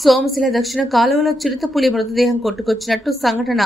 సోమశిల దక్షిణ కాలువలో చిరుతపులి మృతదేహం కొట్టుకొచ్చినట్టు సంఘటన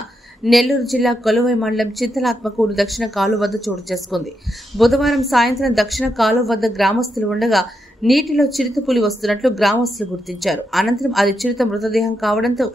నెల్లూరు జిల్లా కొలువై మండలం చింతలాత్మకూరు దక్షిణ కాలువ వద్ద చోటు చేసుకుంది. బుధవారం సాయంత్రం దక్షిణ కాలువ వద్ద గ్రామస్తులు ఉండగా నీటిలో చిరుతపులి వస్తున్నట్లు గ్రామస్తులు గుర్తించారు. అనంతరం అది చిరుత మృతదేహం కావడంతో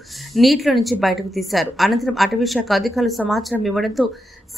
నీటిలో నుంచి బయటకు తీశారు. అనంతరం అటవీశాఖ అధికారులు సమాచారం ఇవ్వడంతో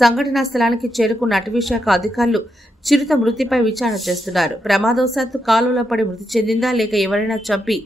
సంఘటనా స్థలానికి చేరుకున్న అటవీశాఖ అధికారులు చిరుత మృతిపై విచారణ చేస్తున్నారు. ప్రమాదవశాత్తు కాలువలో పడి మృతి చెందిందా లేక ఎవరైనా చంపి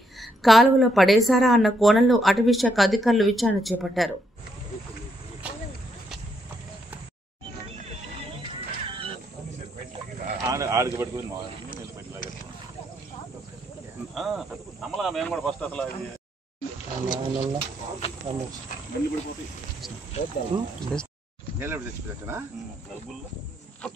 కాలువలో పడేశారా అన్న కోణంలో అటవీశాఖ అధికారులు విచారణ చేపట్టారు.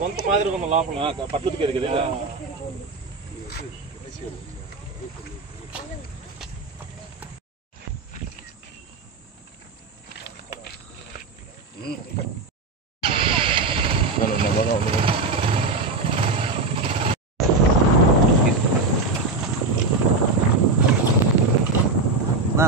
కొంత మాదిరి ఉన్న లోపల పట్టుకు కదా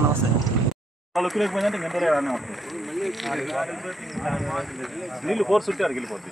నమస్తే నీళ్ళు ఫోర్స్ ఉంటే అడిగి వెళ్ళిపోద్ది.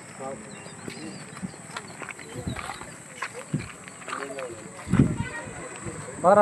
బాగా